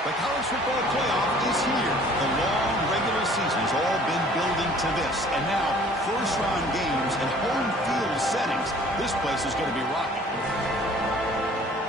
The college football playoff is here. The long regular season has all been building to this. And now, first-round games and home field settings. This place is going to be rocking.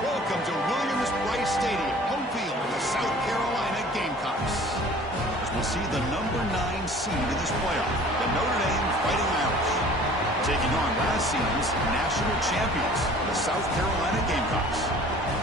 Welcome to Williams-Brice Stadium, home field of the South Carolina Gamecocks. As we'll see the number 9 seed in this playoff, the Notre Dame Fighting Irish, taking on last season's national champions, the South Carolina Gamecocks.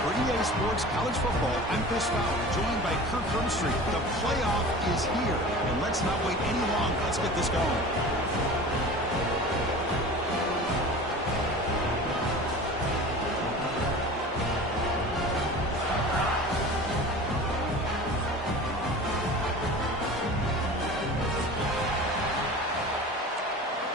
For EA Sports College Football, I'm Chris Fowler, joined by Kirk Herbstreit. The playoff is here, and let's not wait any longer. Let's get this going.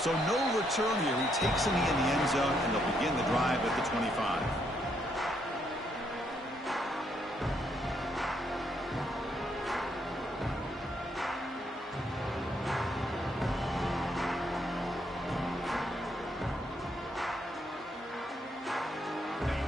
So no return here. He takes a knee in the end zone, and they'll begin the drive at the 25.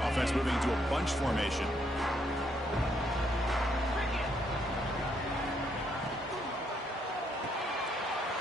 Offense moving into a bunch formation.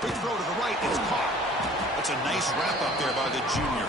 Quick throw to the right. It's caught. That's a nice wrap up there by the junior.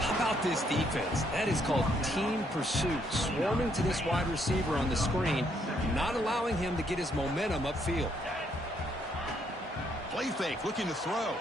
How about this defense? That is called team pursuit. Swarming to this wide receiver on the screen, not allowing him to get his momentum upfield. Play fake, looking to throw.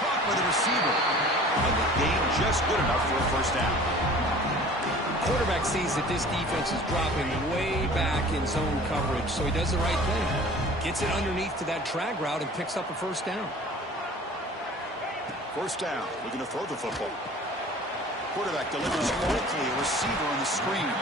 Caught by the receiver. And the gain just good enough for a first down. Quarterback sees that this defense is dropping way back in zone coverage, so he does the right thing. Gets it underneath to that drag route and picks up a first down. First down, looking to throw the football. Quarterback delivers quickly, a receiver on the screen.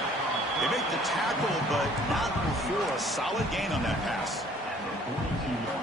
They make the tackle, but not before a solid gain on that pass.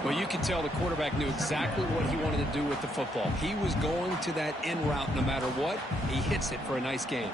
Well, you can tell the quarterback knew exactly what he wanted to do with the football. He was going to that in route no matter what. He hits it for a nice gain.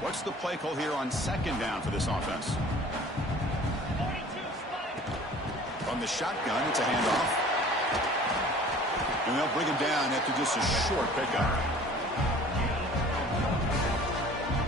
What's the play call here on second down for this offense? From the shotgun, it's a handoff. And they'll bring him down after just a short pickup.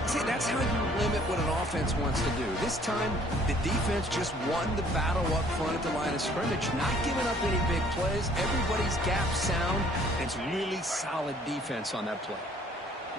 See, that's how you limit what an offense wants to do. This time, the defense just won the battle up front at the line of scrimmage, not giving up any big plays. Everybody's gap sound. It's really solid defense on that play.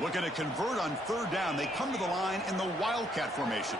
Looking to convert on third down. They come to the line in the Wildcat formation.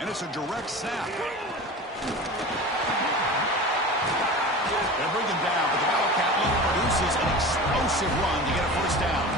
And it's a direct snap. They bring him down, but the Wildcat produces an explosive run to get a first down.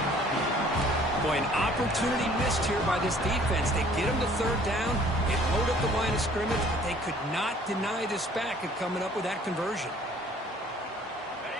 Boy, an opportunity missed here by this defense. They get him to third down. It hold up the line of scrimmage, but they could not deny this back of coming up with that conversion.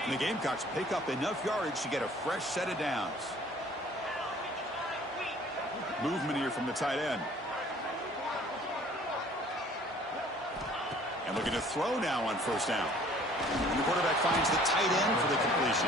And the Gamecocks pick up enough yardage to get a fresh set of downs. Movement here from the tight end. And looking to throw now on first down. And the quarterback finds the tight end for the completion.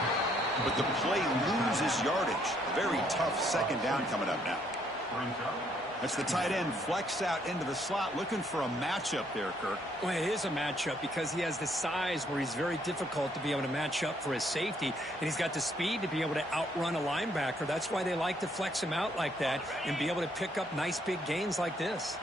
But the play loses yardage. Very tough second down coming up now. That's the tight end flexed out into the slot, looking for a matchup there, Kirk. Well, it is a matchup because he has the size where he's very difficult to be able to match up for his safety, and he's got the speed to be able to outrun a linebacker. That's why they like to flex him out like that and be able to pick up nice big gains like this.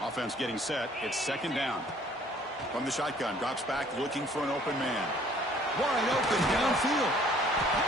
Offense getting set. It's second down. From the shotgun, drops back looking for an open man. Wide open downfield.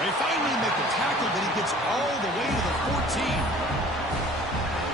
They finally make the tackle, but he gets all the way to the 14.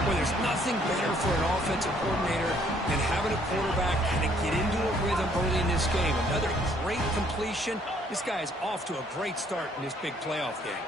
Well, there's nothing better for an offensive coordinator than having a quarterback kind of get into a rhythm early in this game. Another great completion. This guy is off to a great start in this big playoff game.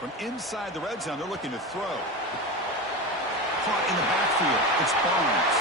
From inside the red zone, they're looking to throw. Caught in the backfield. It's Barnes.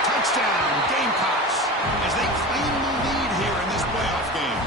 Touchdown, Gamecocks, as they claim the lead here in this playoff game.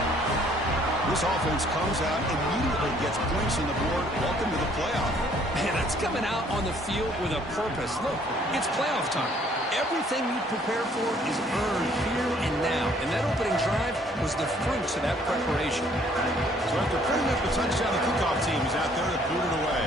This offense comes out, immediately gets points on the board. Welcome to the playoff. Man, that's coming out on the field with a purpose. Look, it's playoff time. Everything you prepare for is earned here and now. And that opening drive was the fruits of that preparation. So after putting up the touchdown, the kickoff team is out there to boot it away.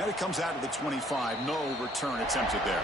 And it comes out to the 25. No return attempted there.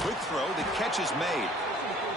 Quick throw. The catch is made.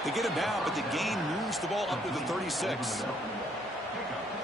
They get him down, but the gain moves the ball up to the 36.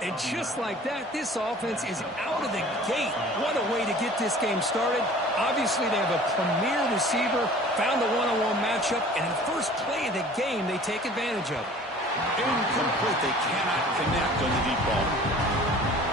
And just like that, this offense is out of the gate. What a way to get this game started. Obviously, they have a premier receiver, found a one-on-one matchup, and in the first play of the game, they take advantage of it. Incomplete. They cannot connect on the deep ball.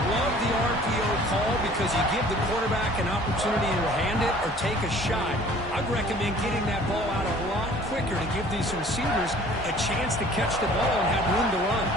Love the RPO call because you give the quarterback an opportunity to hand it or take a shot. I'd recommend getting that ball out a lot quicker to give these receivers a chance to catch the ball and have room to run.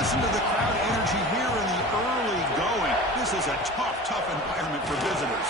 Listen to the crowd energy here in the early going. This is a tough environment for visitors.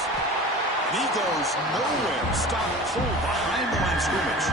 And he goes nowhere. Stop pulled behind the line of scrimmage.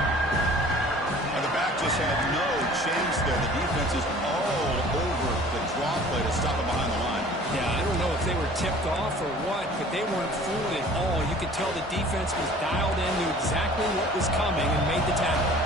And the back just had no chance there. The defense is all over the draw play to stop him behind the line. Yeah, I don't know if they were tipped off or what, but they weren't fooled at all. You could tell the defense was dialed in, knew exactly what was coming, and made the tackle.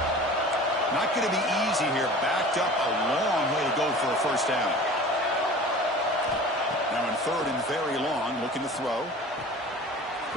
Not going to be easy here. Backed up a long way to go for a first down. Now in third and very long, looking to throw.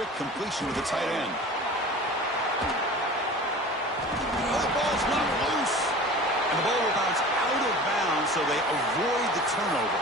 Quick completion with the tight end. Oh, the ball's not loose. And the ball will bounce out of bounds, so they avoid the turnover.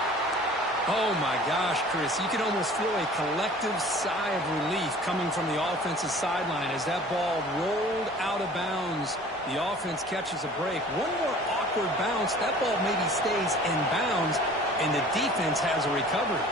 Oh, my gosh, Chris. You can almost feel a collective sigh of relief coming from the offensive sideline as that ball rolled out of bounds. The offense catches a break. One more awkward bounce. That ball maybe stays in bounds, and the defense has a recovery.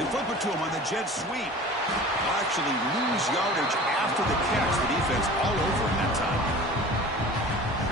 They flip it to him on the jet sweep. They'll actually lose yardage after the catch. The defense all over him that time.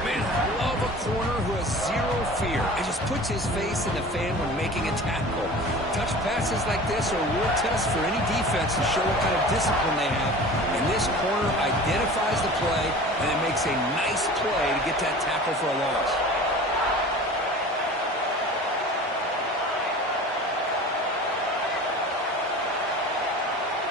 Man, I love a corner who has zero fear and just puts his face in the fan when making a tackle. Touch passes like this are a real test for any defense to show what kind of discipline they have. And this corner identifies the play, and it makes a nice play to get that tackle for a loss.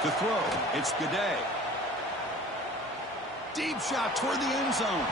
To throw, it's Gaudet. Deep shot toward the end zone.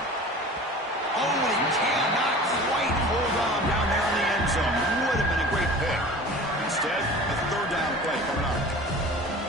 Oh, and he cannot quite hold on down there in the end zone. Would have been a great pick. Instead, a third down play coming up.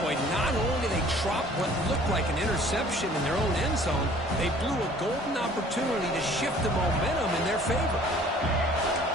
Boy, not only did they drop what looked like an interception in their own end zone, they blew a golden opportunity to shift the momentum in their favor.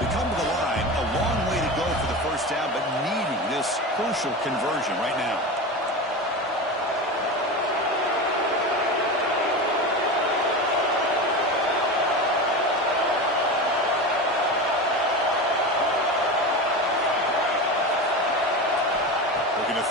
They come to the line, a long way to go for the first down, but needing this crucial conversion right now.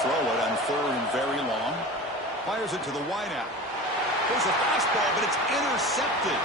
Throw it on third and very long. Fires it to the wideout. There's a fastball, but it's intercepted.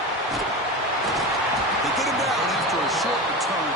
They get him down after a short return.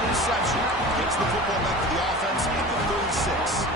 Interception. Gets the football back to the offense at the 36.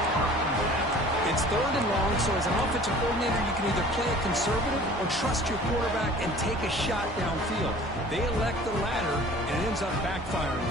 It's third and long, so as an offensive coordinator, you can either play it conservative or trust your quarterback and take a shot downfield. They elect the latter, and it ends up backfiring.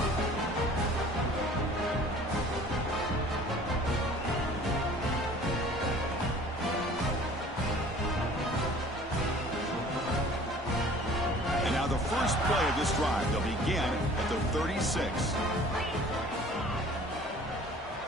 First play of this drive, they'll begin at the 36.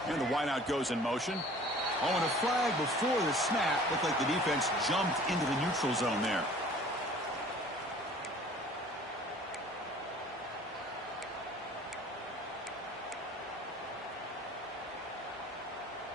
And the wideout goes in motion. Oh, and a flag before the snap. Looked like the defense jumped into the neutral zone there.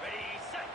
Ready, set.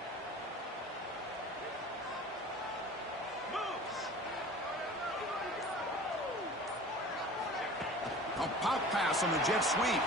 A pop pass on the jet sweep.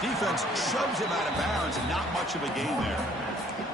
Defense shoves him out of bounds, and not much of a gain there.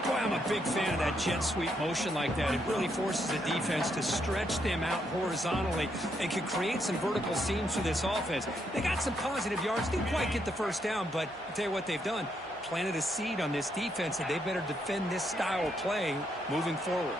Boy, I'm a big fan of that jet sweep motion like that. It really forces the defense to stretch them out horizontally and can create some vertical seams for this offense. They got some positive yards. Didn't quite get the first down, but I'll tell you what they've done. Planted a seed on this defense, and they better defend this style of play moving forward.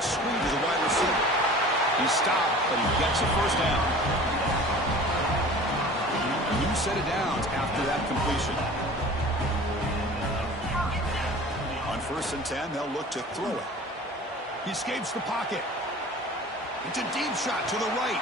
Sweep to the wide receiver. He stopped, but he gets a first down. A new set of downs after that completion. On 1st and 10, they'll look to throw it. He escapes the pocket. It's a deep shot to the right.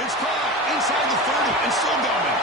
It's caught inside the 30 and still going.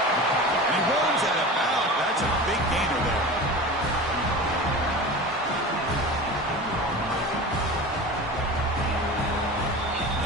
And he rolls out of bounds. That's a big gainer there.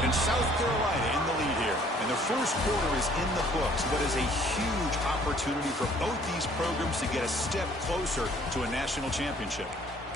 And South Carolina in the lead here. And the first quarter is in the books. What is a huge opportunity for both these programs to get a step closer to a national championship.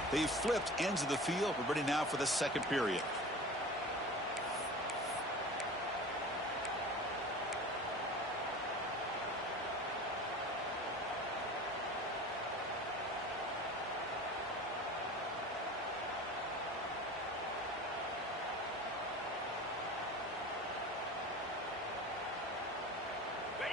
They've flipped ends of the field. We're ready now for the second period.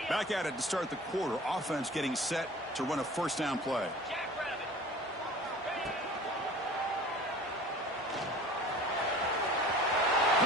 Back at it to start the quarter. Offense getting set to run a first down play.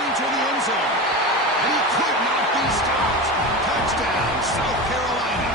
To the end zone. And he could not be stopped. Touchdown, South Carolina.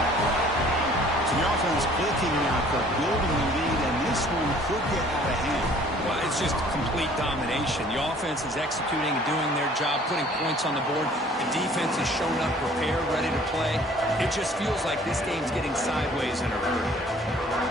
So the offense clicking now for building the lead, and this one could get out of hand. Well, it's just complete domination. The offense is executing and doing their job, putting points on the board. The defense is showing up prepared, ready to play. It just feels like this game's getting sideways in a hurry.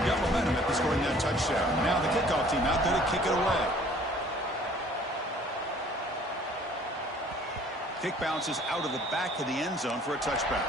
Got momentum after scoring that touchdown. Now the kickoff team out there to kick it away. Kick bounces out of the back of the end zone for a touchback.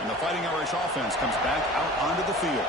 And the Fighting Irish offense comes back out onto the field.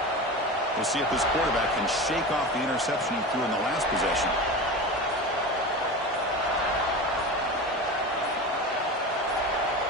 We'll see if this quarterback can shake off the interception he threw in the last possession.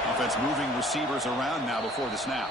Offense moving receivers around now before the snap.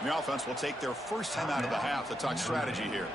And the offense will take their first time out of the half to talk strategy here.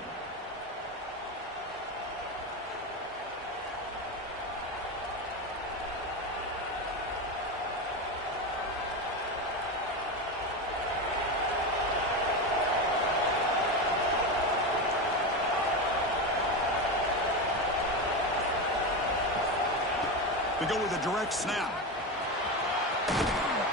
They go with a direct snap.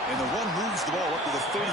And the run moves the ball up to the 33.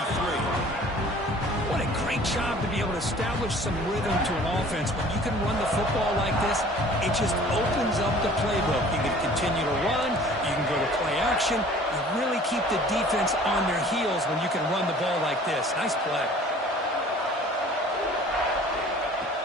What a great job to be able to establish some rhythm to an offense. When you can run the football like this, it just opens up the playbook. You can continue to run. You can go to play action. You really keep the defense on their heels when you can run the ball like this. Nice play.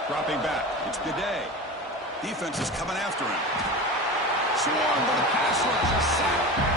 Dropping back. It's Gaudet. Defense is coming after him. Swarmed by the pass rush. A sack.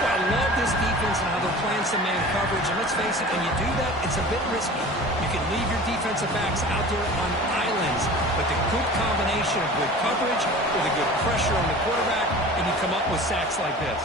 Well, I love this defense and how they're playing some man coverage. And let's face it, when you do that, it's a bit risky. You can leave your defensive backs out there on islands. But the good combination of good coverage with a good pressure on the quarterback, and you come up with sacks like this.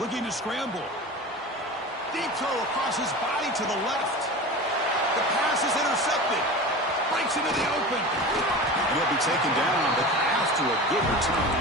Looking to scramble. Deep throw across his body to the left. The pass is intercepted. Breaks into the open. And he'll be taken down, but after a good return.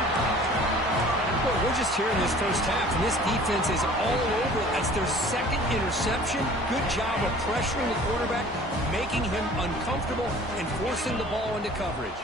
Well, we're just here in this first half, and this defense is all over it. That's their second interception. Good job of pressuring the quarterback, making him uncomfortable, and forcing the ball into coverage.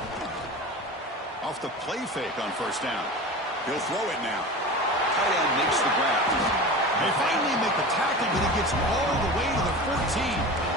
Off the play fake on first down. He'll throw it now. Tight end makes the grab. They finally make the tackle, but he gets all the way to the 14.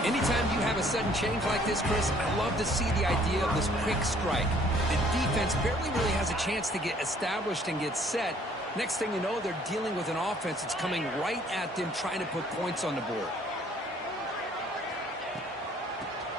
Anytime you have a sudden change like this, Chris, I love to see the idea of this quick strike. The defense barely really has a chance to get established and get set. Next thing you know, they're dealing with an offense that's coming right at them, trying to put points on the board.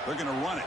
They're going to run it.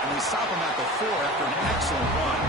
And they stop him at the 4 after an excellent run.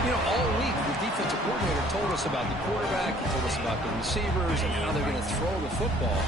You know, all week, the defensive coordinator told us about the quarterback, he told us about the receivers, and how they're going to throw the football.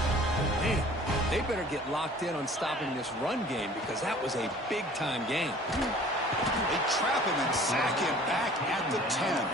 Man, they better get locked in on stopping this run game because that was a big-time game. They trap him and sack him back at the 10.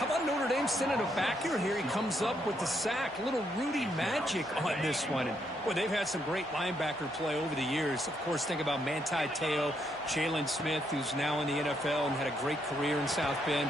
How about Notre Dame sending a backer? Here he comes up with the sack. A little Rudy magic on this one. And, boy, they've had some great linebacker play over the years. Of course, think about Manti Te'o, Jalen Smith, who's now in the NFL and had a great career in South Bend.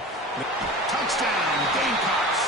Touchdown, Gamecocks.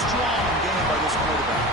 Strong game by this quarterback.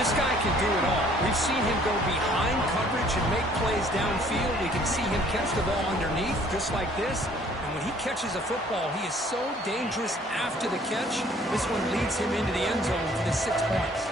This guy can do it all. We've seen him go behind coverage and make plays downfield. We can see him catch the ball underneath, just like this. And when he catches a football, he is so dangerous after the catch. This one leads him into the end zone for the 6 points.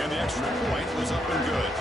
And the extra point was up and good.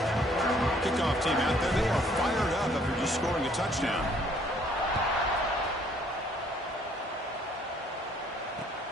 Kickoff team out there, they are fired up after just scoring a touchdown.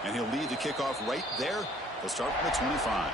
And he'll lead the kickoff right there. He'll start from the 25.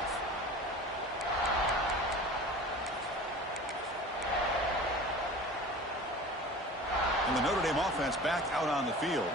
And the Notre Dame offense back out on the field.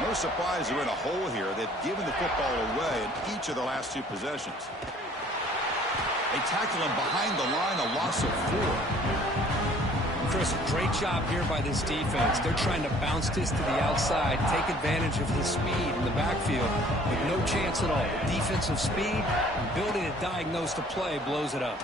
No surprise they're in a hole here. They've given the football away in each of the last 2 possessions. They tackle him behind the line, a loss of 4. Chris, great job here by this defense. They're trying to bounce this to the outside, take advantage of his speed in the backfield, with no chance at all. Defensive speed, ability to diagnose the play, blows it up.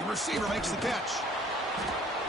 The receiver makes the catch.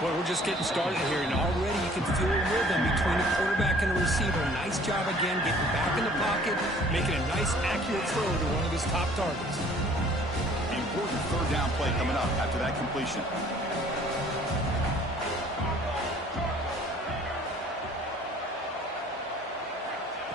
Well, we're just getting started here, and already you can feel a rhythm between a quarterback and a receiver. Nice job again, getting back in the pocket, making a nice, accurate throw to one of his top targets. Important third down play coming up after that completion.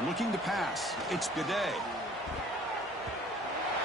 Looking to pass. It's Gaudet.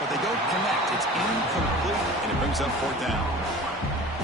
But they don't connect. It's incomplete, and it brings up 4th down.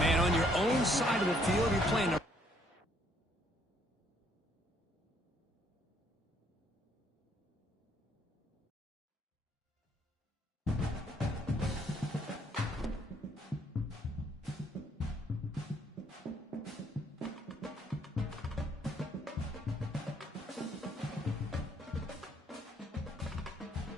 Man, on your own side of the field, you're playing a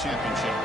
championship.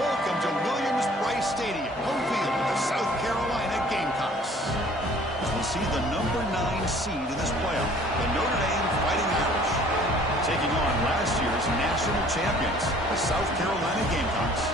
Welcome to Williams-Brice Stadium, home field of the South Carolina Gamecocks. As we'll see the number 9 seed in this playoff, the Notre Dame Fighting Irish, taking on last year's national champions, the South Carolina Gamecocks.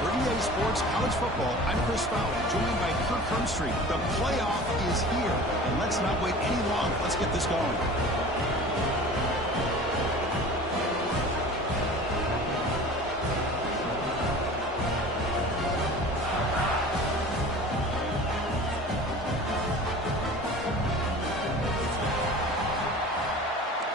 For EA Sports College Football, I'm Chris Fowler, joined by Kirk Hermstreet. The playoff is here, and let's not wait any longer. Let's get this going.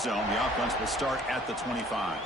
zone. The offense will start at the 25.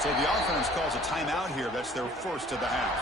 So the offense calls a timeout here. That's their first of the half.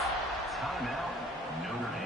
Timeout, Notre Dame.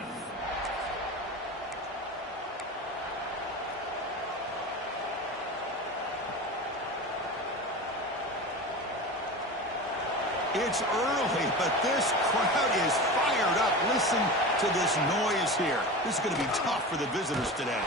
It's early, but this crowd is fired up. Listen to this noise here. This is going to be tough for the visitors today.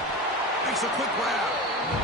Makes a quick grab.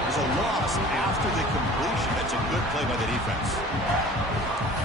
There's a loss after the completion. That's a good play by the defense.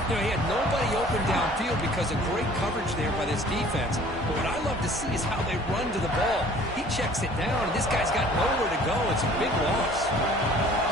You know, he had nobody open downfield because of great coverage there by this defense. But what I love to see is how they run to the ball. He checks it down, and this guy's got nowhere to go. It's a big loss.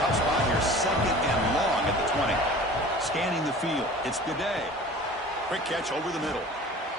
Tough spot here, second and long at the 20. Scanning the field, it's Gaudet. Quick catch over the middle.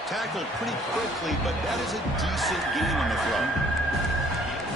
Tackled pretty quickly, but that is a decent gain on the throw.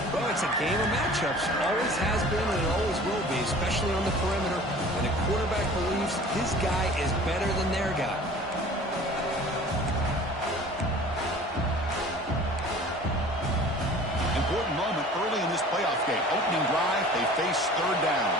Well, it's a game of matchups. Always has been and it always will be, especially on the perimeter. And the quarterback believes his guy is better than their guy. Important moment early in this playoff game. Opening drive, they face third down.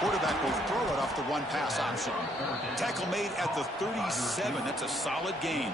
Quarterback will throw it off the one-pass option. Tackle made at the 37. That's a solid gain.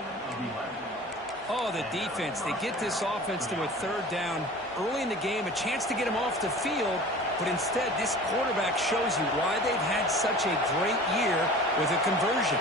Oh, the defense. They get this offense to a third down early in the game, a chance to get him off the field, but instead this quarterback shows you why they've had such a great year with a conversion.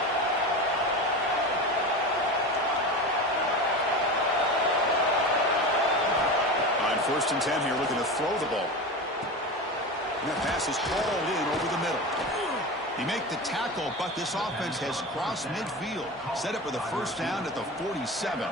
On 1st and 10 here, looking to throw the ball. And that pass is hauled in over the middle. He make the tackle, but this offense has crossed midfield. Set up for the first down at the 47.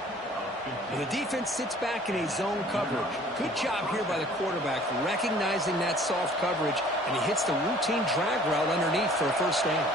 Well, the defense sits back in a zone coverage. Good job here by the quarterback recognizing that soft coverage, and he hits the routine drag route underneath for a first down.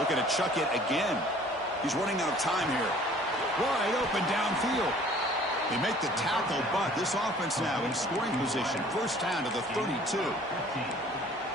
Looking to chuck it again. He's running out of time here. Wide open downfield. They make the tackle, but this offense now in scoring position. First down to the 32.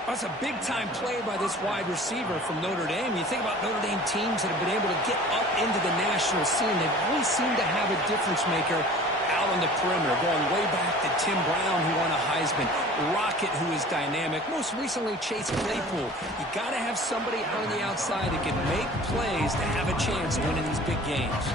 That's a big-time play by this wide receiver from Notre Dame. You think about Notre Dame teams that have been able to get up into the national scene. They really seem to have a difference maker out on the perimeter, going way back to Tim Brown, who won a Heisman, Rocket, who is dynamic, most recently Chase Claypool. You got to have somebody on the outside that can make plays to have a chance of winning these big games.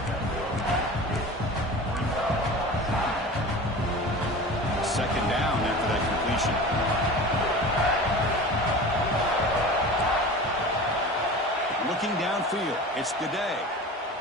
Second down after that completion. Looking downfield, it's Gaudet.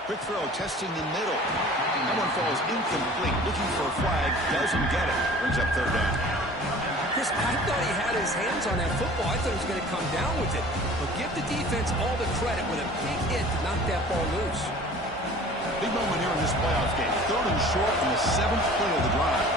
Quick throw, testing the middle. That one falls incomplete. Looking for a flag, doesn't get it. Brings up third down. Chris, I thought he had his hands on that football. I thought he was going to come down with it. But give the defense all the credit with a big hit to knock that ball loose. Big moment here in this playoff game. Third and short on the 7th play of the drive.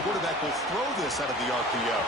Quarterback will throw this out of the RPO.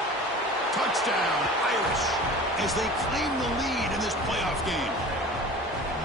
Touchdown, Irish, as they claim the lead in this playoff game.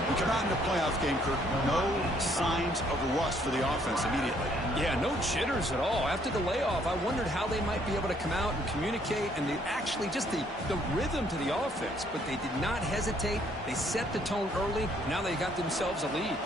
We come out in the playoff game, Kirk. No signs of rust for the offense immediately. Yeah, no jitters at all. After the layoff, I wondered how they might be able to come out and communicate, and actually just the rhythm to the offense. But they did not hesitate. They set the tone early. Now they got themselves a lead.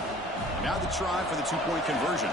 Now the try for the two-point conversion.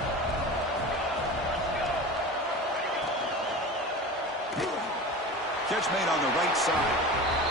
Catch made on the right side.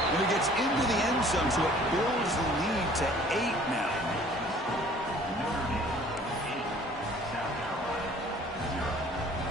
And he gets into the end zone, so it builds the lead to 8 now.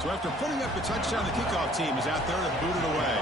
So after putting up the touchdown, the kickoff team is out there to boot it away.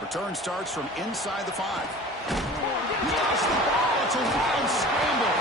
Return starts from inside the 5. He lost the ball. It's a wild scramble.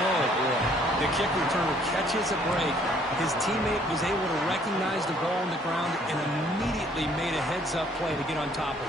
Oh, boy. The kick returner catches a break. His teammate was able to recognize the ball on the ground and immediately made a heads-up play to get on top of it.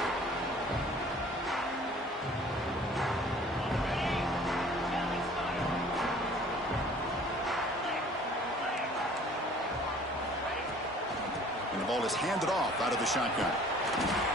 is handed off out of the shotgun.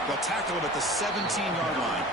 They'll tackle him at the 17-yard line.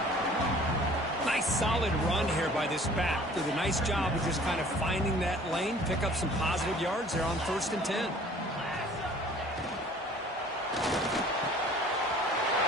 Nice solid run here by this back. Did a nice job of just kind of finding that lane, pick up some positive yards there on 1st and 10.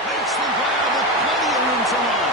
Makes the grab with plenty of room to run.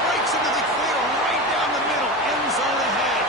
Breaks into the clear right down the middle. End zone ahead.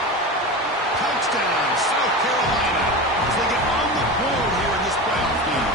Touchdown, South Carolina, as they get on the board here in this playoff game.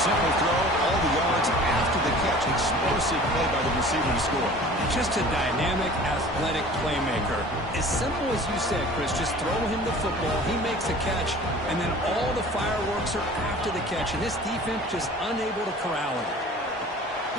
Simple throw, all the yards after the catch. Explosive play by the receiver to score. Just a dynamic, athletic playmaker. As simple as you said, Chris, just throw him the football, he makes the catch, and then all the fireworks are after the catch, and this defense just unable to corral him.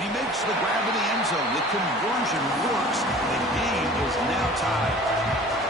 He makes the grab in the end zone. The conversion works. The game is now tied.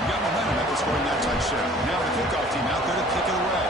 You got momentum after scoring that touchdown. Now the kickoff team out there to kick it away.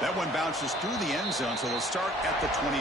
That one bounces through the end zone, so they'll start at the 25.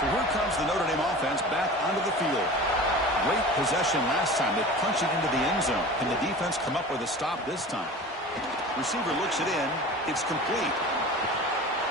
So here comes the Notre Dame offense back onto the field. Great possession last time. They punch it into the end zone. Can the defense come up with a stop this time? Receiver looks it in. It's complete.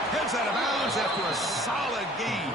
Heads out of bounds after a solid gain.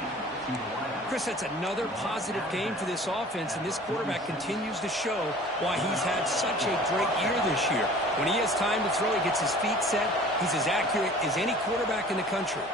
Chris, that's another positive game for this offense, and this quarterback continues to show why he's had such a great year this year. When he has time to throw, he gets his feet set. He's as accurate as any quarterback in the country.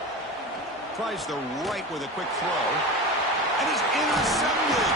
Tries the right with a quick throw, and he's intercepted.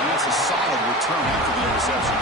And that's a solid return after the interception.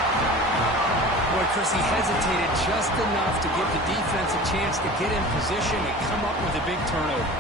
Boy, Chris, he hesitated just enough to give the defense a chance to get in position and come up with a big turnover.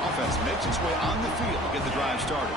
Offense makes its way on the field to get the drive started.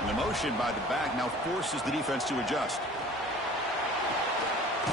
And the motion by the back now forces the defense to adjust.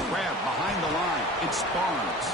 Grab behind the line. It's Barnes.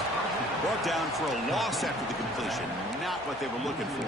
Brought down for a loss after the completion. Not what they were looking for.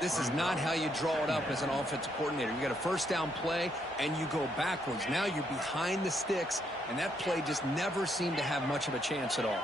This is not how you draw it up as an offensive coordinator. You got a first down play, and you go backwards. Now you're behind the sticks, and that play just never seemed to have much of a chance at all.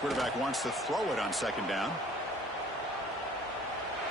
Quarterback wants to throw it on second down.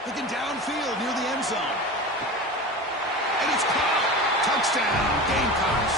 Looking downfield near the end zone. And it's caught. Touchdown, Gamecocks.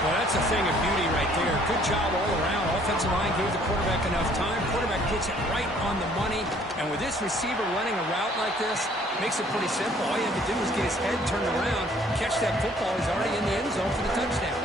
Well, that's a thing of beauty right there. Good job all around. Offensive line gave the quarterback enough time. Quarterback puts it right on the money. And with this receiver running a route like this, makes it pretty simple. All you have to do is get his head turned around, catch that football. He's already in the end zone for the touchdown.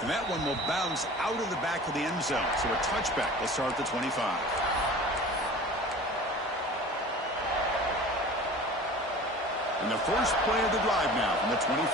And that one will bounce out of the back of the end zone. So a touchback will start at the 25. And the first play of the drive now from the 25.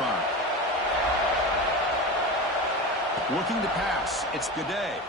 Looking to pass. It's Gaudet.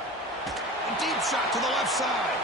A deep shot to the left side.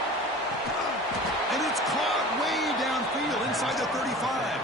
And it's caught way downfield inside the 35.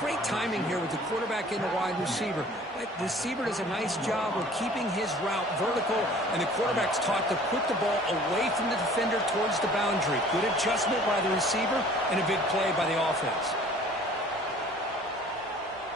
Great timing here with the quarterback and the wide receiver. That receiver does a nice job of keeping his route vertical, and the quarterback's taught to put the ball away from the defender towards the boundary. Good adjustment by the receiver and a big play by the offense.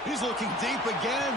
He's looking deep again.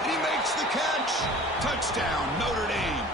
And he makes the catch. Touchdown, Notre Dame.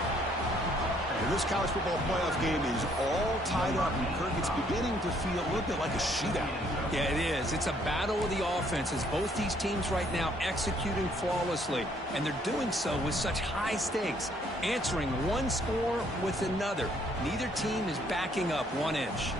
And this college football playoff game is all tied up, and Kirk, it's beginning to feel a little bit like a shootout. Yeah, it is. It's a battle of the offenses. Both these teams right now executing flawlessly, and they're doing so with such high stakes, answering one score with another. Neither team is backing up 1 inch.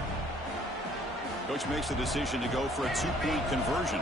Coach makes the decision to go for a two-point conversion.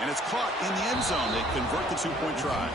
And it's caught in the end zone. They convert the two-point try.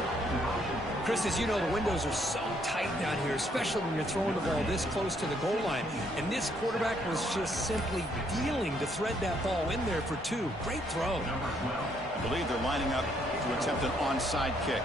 Chris, as you know, the windows are so tight down here, especially when you're throwing the ball this close to the goal line. And this quarterback was just simply dealing to thread that ball in there for 2. Great throw. I believe they're lining up to attempt an onside kick.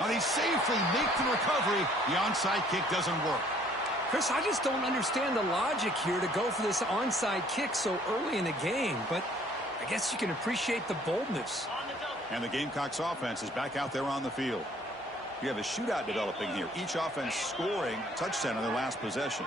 And they safely make the recovery. The onside kick doesn't work. Chris, I just don't understand the logic here to go for this onside kick so early in the game, but I guess you can appreciate the boldness. And the Gamecocks offense is back out there on the field. You have a shootout developing here. Each offense scoring a touchdown on their last possession.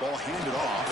Ball handed off.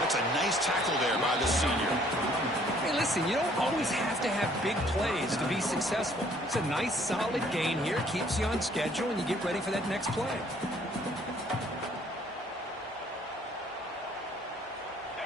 That's a nice tackle there by the senior. Hey, listen, you don't always have to have big plays to be successful. It's a nice, solid gain here. Keeps you on schedule, and you get ready for that next play.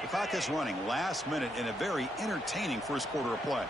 The clock is running last minute in a very entertaining first quarter of play.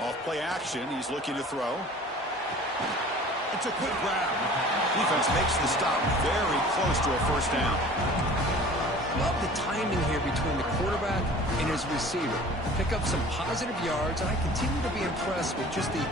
Off play action. He's looking to throw. It's a quick grab. Defense makes the stop very close to a first down. Love the timing here between the quarterback and his receiver. Pick up some positive yards, and I continue to be impressed with just the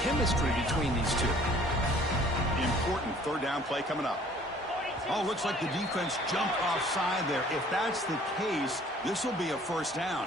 chemistry between these two. Important third down play coming up. Oh, looks like the defense jumped offside there. If that's the case, this will be a first down.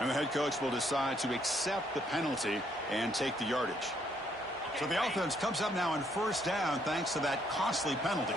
And the head coach will decide to accept the penalty and take the yardage. So the offense comes up now on first down thanks to that costly penalty.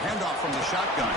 Handoff from the shotgun.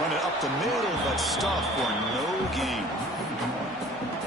Run it up the middle, but stuffed for no gain.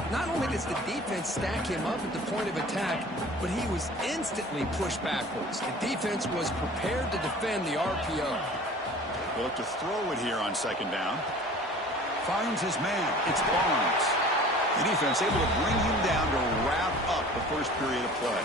Not only does the defense stack him up at the point of attack, but he was instantly pushed backwards. The defense was prepared to defend the RPO. They'll look to throw it here on second down. Finds his man. It's Barnes. The defense able to bring him down to wrap up the first period of play.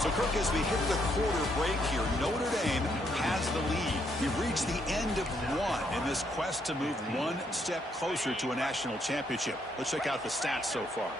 So, Kirk, as we hit the quarter break here, Notre Dame has the lead. We've reached the end of one in this quest to move one step closer to a national championship. Let's check out the stats so far.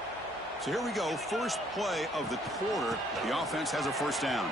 So here we go. First play of the quarter. The offense has a first down.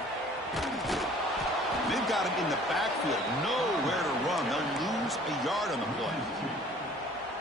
They've got him in the backfield. Nowhere to run. They'll lose a yard on the play.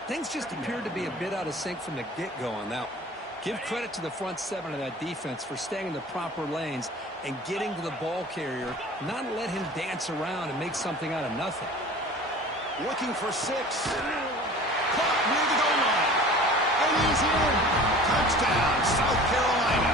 Things just appeared to be a bit out of sync from the get-go on that one. Give credit to the front seven of that defense for staying in the proper lanes and getting to the ball carrier, not let him dance around and make something out of nothing. Looking for 6. Caught near the goal line. And he's in. Touchdown, South Carolina.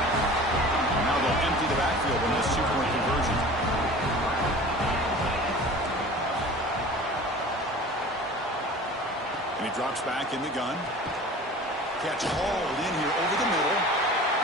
Now they'll empty the backfield on this two-point conversion. And he drops back in the gun. Catch hauled in here over the middle.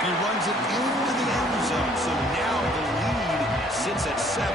And he runs it into the end zone. So now the lead sits at 7.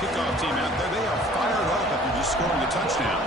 Kickoff team out there. They are fired up after just scoring a touchdown.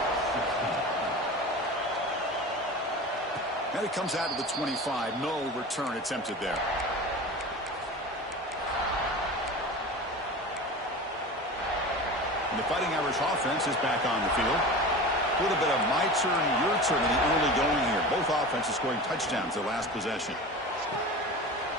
And it comes out to the 25. No return attempted there. And the Fighting Irish offense is back on the field. A little bit of my turn, your turn in the early going here. Both offenses scoring touchdowns their last possession.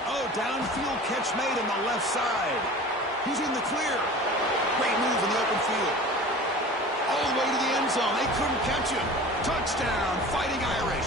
Oh, downfield catch made on the left side. He's in the clear. Great move in the open field. All the way to the end zone. They couldn't catch him. Touchdown, Fighting Irish.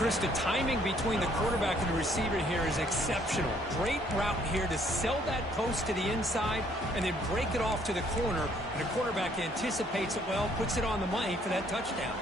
Chris, the timing between the quarterback and the receiver here is exceptional. Great route here to sell that post to the inside and then break it off to the corner. And the quarterback anticipates it well, puts it on the money for that touchdown.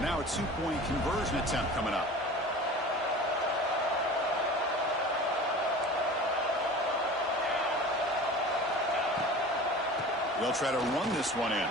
Now a two-point conversion attempt coming up. They'll try to run this one in.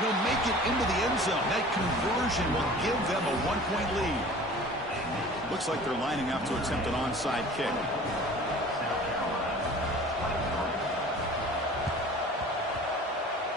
They'll make it into the end zone. That conversion will give them a one-point lead. Looks like they're lining up to attempt an onside kick.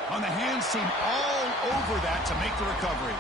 On the hands team all over that to make the recovery.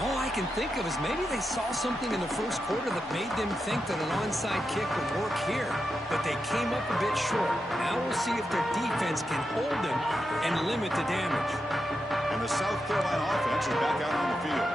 All I can think of is maybe they saw something in the first quarter that made them think that an onside kick would work here, but they came up a bit short. Now we'll see if their defense can hold them and limit the damage. And the South Carolina offense is back out on the field.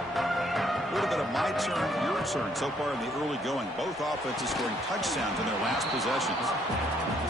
A little bit of my turn, your turn so far in the early going. Both offenses scoring touchdowns in their last possessions.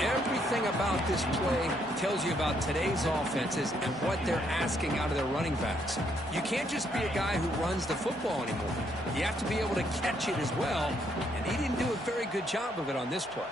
Everything about this play tells you about today's offenses and what they're asking out of their running backs. You can't just be a guy who runs the football anymore. You have to be able to catch it as well, and he didn't do a very good job of it on this play.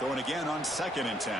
Going again on 2nd and 10.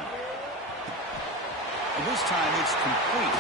And this time it's complete.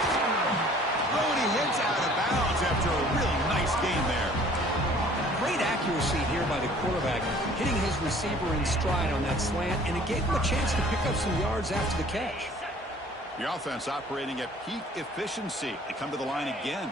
Oh, and he hits out of bounds after a really nice game there. Great accuracy here by the quarterback, hitting his receiver in stride on that slant, and it gave him a chance to pick up some yards after the catch. The offense operating at peak efficiency. They come to the line again.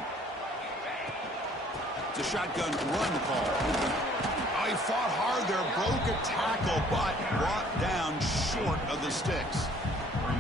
It's a shotgun run call. Oh, he fought hard there, broke a tackle, but brought down short of the sticks.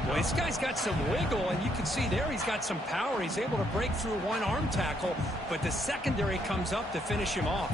Well, this guy's got some wiggle, and you can see there he's got some power. He's able to break through one arm tackle, but the secondary comes up to finish him off.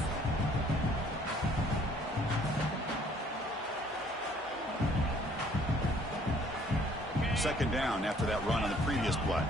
Second down after that run on the previous play.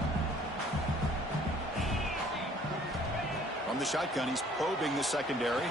From the shotgun, he's probing the secondary.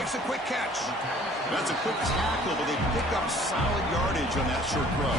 Makes a quick catch. That's a quick tackle, but they pick up solid yardage on that short throw.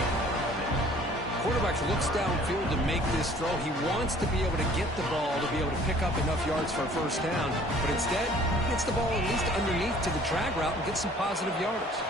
Quarterback looks downfield to make this throw. He wants to be able to get the ball to be able to pick up enough yards for a first down, but instead gets the ball at least underneath to the drag route and gets some positive yards.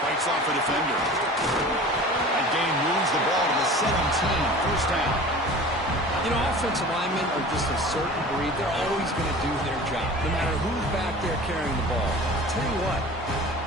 Fights off a defender. That gain moves the ball to the 17. First down. You know, offensive linemen are just a certain breed. They're always going to do their job, no matter who's back there carrying the ball. I'll tell you what,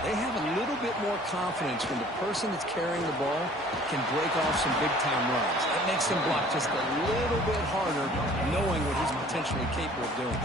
they have a little bit more confidence when the person that's carrying the ball can break off some big-time runs. That makes them block just a little bit harder, knowing what he's potentially capable of doing.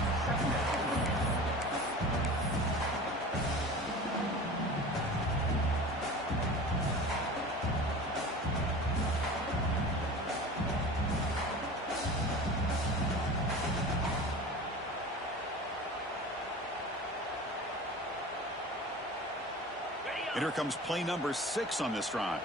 And here comes play number 6 on this drive.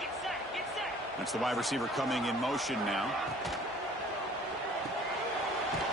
Get set. That's the wide receiver coming in motion now.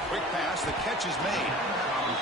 Quick pass, the catch is made.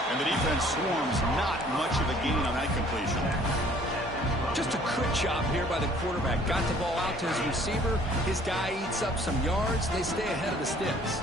And the defense swarms, not much of a gain on that completion. Just a quick job here by the quarterback. Got the ball out to his receiver. His guy eats up some yards. They stay ahead of the sticks.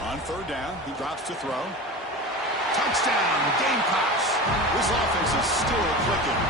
On third down, he drops to throw. Touchdown, Gamecocks. This offense is still clicking.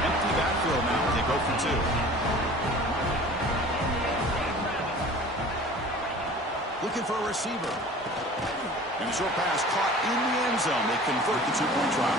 Empty backfield now. They go for 2. Looking for a receiver. And a short pass caught in the end zone. They convert the 2-point try.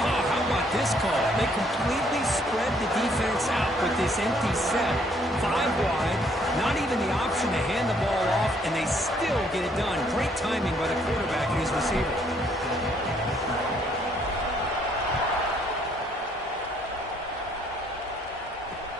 Oh, how about this call? They completely spread the defense out with this empty set. 5 wide, not even the option to hand the ball off, and they still get it done. Great timing by the quarterback and his receiver.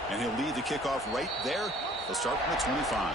And he'll lead the kickoff right there. They'll start from the 25.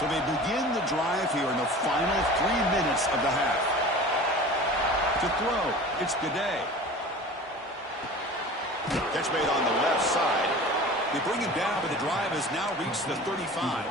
So they begin the drive here in the final 3 minutes of the half. To throw, it's Gaudet. Catch made on the left side. They bring him down, but the drive has now reached the 35.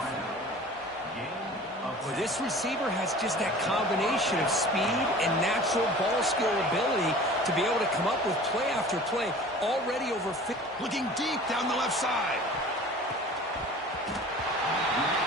Well, this receiver has just that combination of speed and natural ball skill ability to be able to come up with play after play. Already over 50. Looking deep down the left side.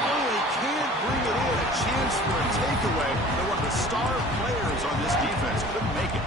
Oh, they can't bring it in. A chance for a takeaway. They're one of the star players on this defense. Couldn't make it.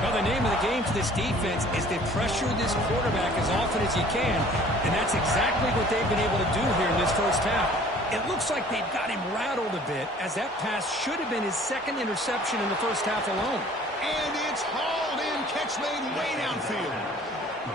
Well, the name of the game for this defense is to pressure this quarterback as often as you can, and that's exactly what they've been able to do here in this first half. It looks like they've got him rattled a bit, as that pass should have been his second interception in the first half alone. And it's hauled in. Catch made way downfield.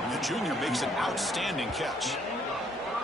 And the junior makes an outstanding catch.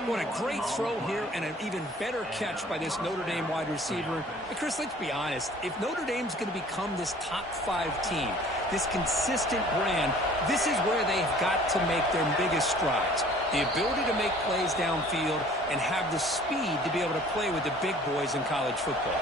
What a great throw here, and an even better catch by this Notre Dame wide receiver. And Chris, let's be honest. If Notre Dame's going to become this top 5 team, this consistent brand, this is where they've got to make their biggest strides. The ability to make plays downfield and have the speed to be able to play with the big boys in college football.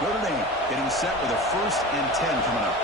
Notre Dame getting set with a 1st and 10 coming up.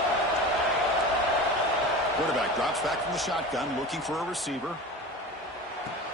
Quarterback drops back from the shotgun, looking for a receiver.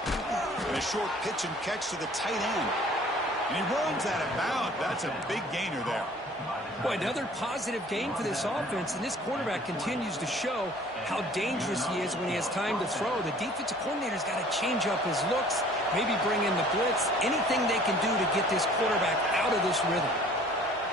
And a short pitch and catch to the tight end. And he runs that about. That's a big gainer there. Boy, another positive gain for this offense, and this quarterback continues to show how dangerous he is when he has time to throw. The defensive coordinator's got to change up his looks, maybe bring in the blitz, anything they can do to get this quarterback out of this rhythm.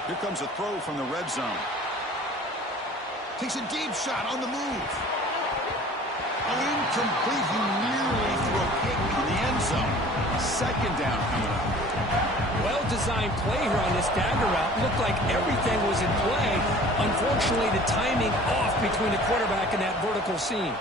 Here comes a throw from the red zone. Takes a deep shot on the move. Incomplete. He nearly threw a pick in the end zone. Second down coming up. Well-designed play here on this dagger route. Looked like everything was in play. Unfortunately, the timing off between the quarterback and that vertical seam.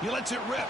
He lets it rip.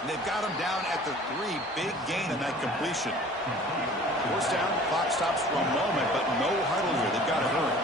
And they've got him down at the 3. Big gain in that completion. First down, clock stops for a moment, but no huddle here. They've got to hurry.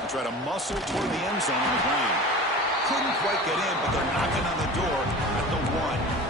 They try to muscle toward the end zone on the ground. Couldn't quite get in, but they're knocking on the door at the 1.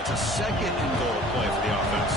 It's a second and goal play for the offense.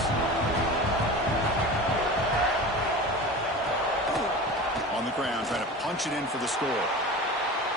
On the ground, trying to punch it in for the score.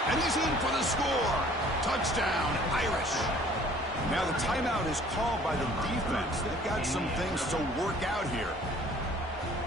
And he's in for the score. Touchdown, Irish. Now the timeout is called by the defense. They've got some things to work out here.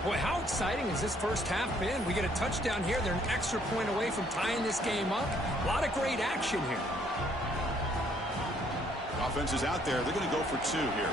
Boy, how exciting has this first half been? We get a touchdown here. They're an extra point away from tying this game up. A lot of great action here. Offense is out there. They're going to go for 2 here.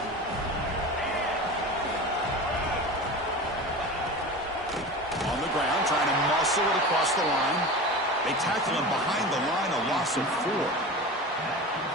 On the ground, trying to muscle it across the line. They tackle him behind the line, a loss of 4.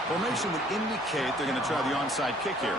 Formation would indicate they're going to try the onside kick here.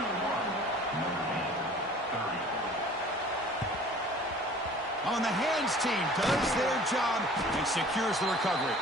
On the hands team does their job and secures the recovery.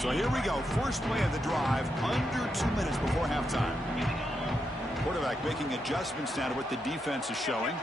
So here we go. First play of the drive, under 2 minutes before halftime. Quarterback making adjustments now to what the defense is showing.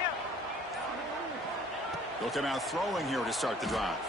They'll come out throwing here to start the drive.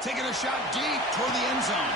Taking a shot deep toward the end zone.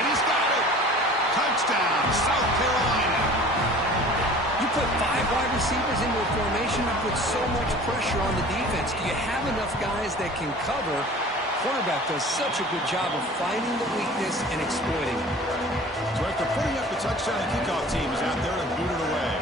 And he's got it. Touchdown, South Carolina. You put 5 wide receivers into a formation, that puts so much pressure on the defense. Do you have enough guys that can cover? Quarterback does such a good job of finding the weakness and exploiting it. So after putting up the touchdown, the kickoff team is out there to boot it away.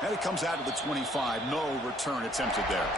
And it comes out to the 25. No return attempted there.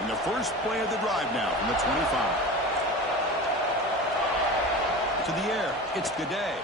And the first play of the drive now from the 25. To the air, it's Gaudet.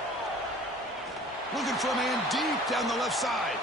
Looking for a man deep down the left side.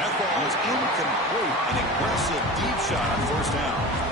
That ball is incomplete. An aggressive deep shot on first down.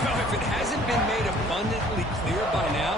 Well, if it hasn't been made abundantly clear by now,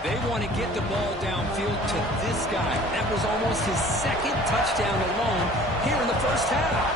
they want to get the ball downfield to this guy. That was almost his second touchdown alone here in the first half.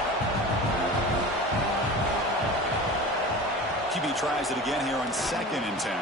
QB tries it again here on 2nd and 10.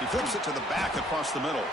He flips it to the back across the middle.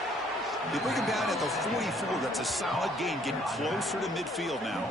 They bring him down at the 44. That's a solid gain, getting closer to midfield now.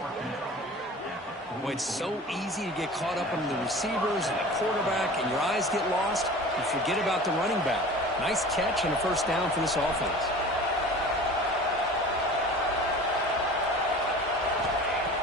Boy, it's so easy to get caught up on the receivers and the quarterback, and your eyes get lost. You forget about the running back. Nice catch and a first down for this offense.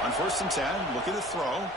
On 1st and 10, looking to throw.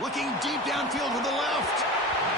Looking deep downfield to the left.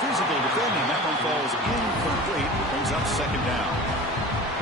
Physical defending. That one falls incomplete. Brings up 2nd down.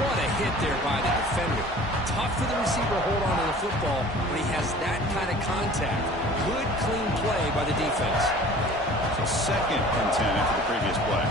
What a hit there by the defender. Tough for the receiver to hold on to the football when he has that kind of contact. Good, clean play by the defense. So 2nd and 10 after the previous play.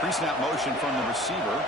Pre-snap motion from the receiver.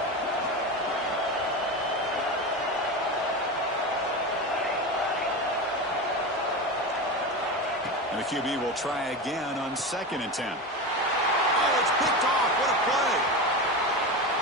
And the QB will try again on 2nd and 10. Oh, it's picked off. What a play.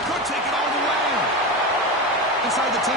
Could take it all the way. Inside the 10.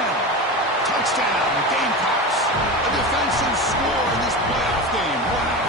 Touchdown, Gamecocks. A defensive score in this playoff game. Wow.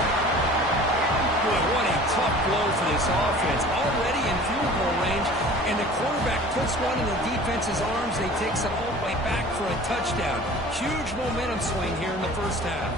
Boy, what a tough blow for this offense. Already in field goal range, and the quarterback puts one in the defense's arms. They takes it all the way back for a touchdown. Huge momentum swing here in the first half.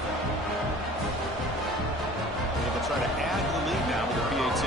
They'll try to add to the lead now with a PAT.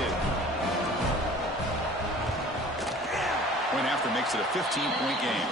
Point after makes it a 15-point game.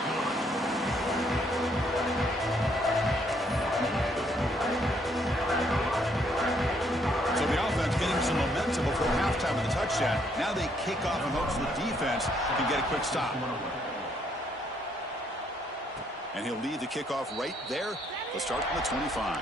So the offense getting some momentum before halftime with the touchdown. Now they kick off in hopes the defense can get a quick stop. And he'll lead the kickoff right there. They'll start from the 25.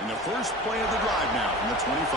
And the first play of the drive now from the 25.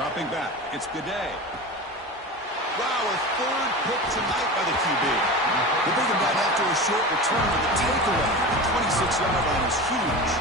Dropping back, it's Gaudet. Wow, a third pick tonight by the QB. They bring him back after a short return, and the takeaway at the 26-yard line is huge.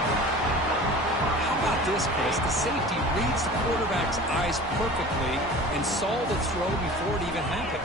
How about this, Chris? The safety reads the quarterback's eyes perfectly and saw the throw before it even happened.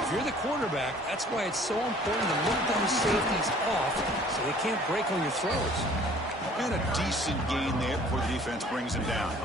If you're the quarterback, that's why it's so important to look those safeties off so they can't break on your throws. And a decent gain there before the defense brings him down.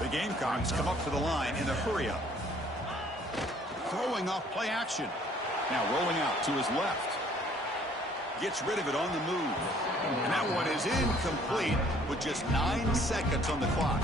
The Gamecocks come up to the line in a hurry-up. Throwing off play action. Now rolling out to his left. Gets rid of it on the move. And that one is incomplete with just 9 seconds on the clock.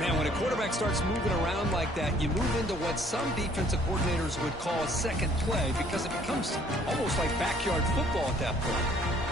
Man, when a quarterback starts moving around like that, you move into what some defensive coordinators would call a second play because it becomes almost like backyard football at that point.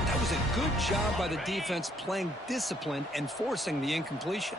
That was a good job by the defense playing discipline and forcing the incompletion.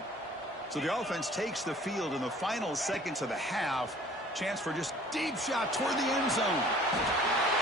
So the offense takes the field in the final seconds of the half. Chance for just deep shot toward the end zone.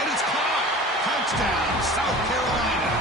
And it's caught. Touchdown, South Carolina.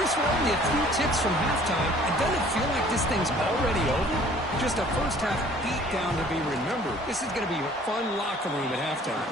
Chris, we're only a few ticks from halftime, and doesn't it feel like this thing's already over? Just a first-half beatdown to be remembered. This is going to be a fun locker room at halftime.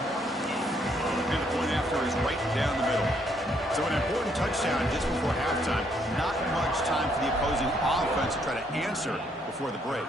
And the point after is right down the middle. So an important touchdown just before halftime. Not much time for the opposing offense to try to answer before the break.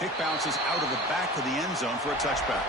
Kick bounces out of the back of the end zone for a touchback.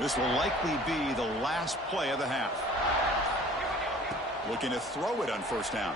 This will likely be the last play of the half. Looking to throw it on first down.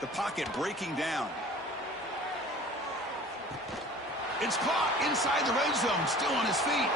The pocket breaking down. It's caught inside the red zone, still on his feet.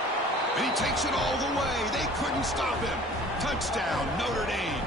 And he takes it all the way. They couldn't stop him. Touchdown, Notre Dame.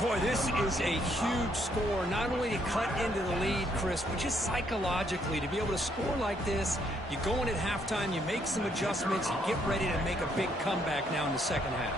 Boy, this is a huge score, not only to cut into the lead, Chris, but just psychologically to be able to score like this. You go in at halftime, you make some adjustments, you get ready to make a big comeback now in the second half.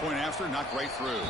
Point after, knocked right through.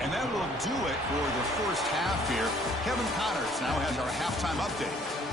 And that will do it for the first half here. Kevin Connors now has our halftime update.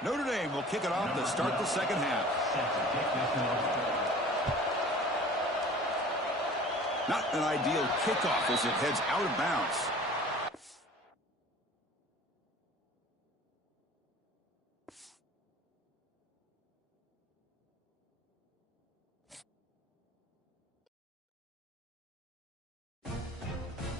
Notre Dame will kick it off to start the second half. Not an ideal kickoff as it heads out of bounds.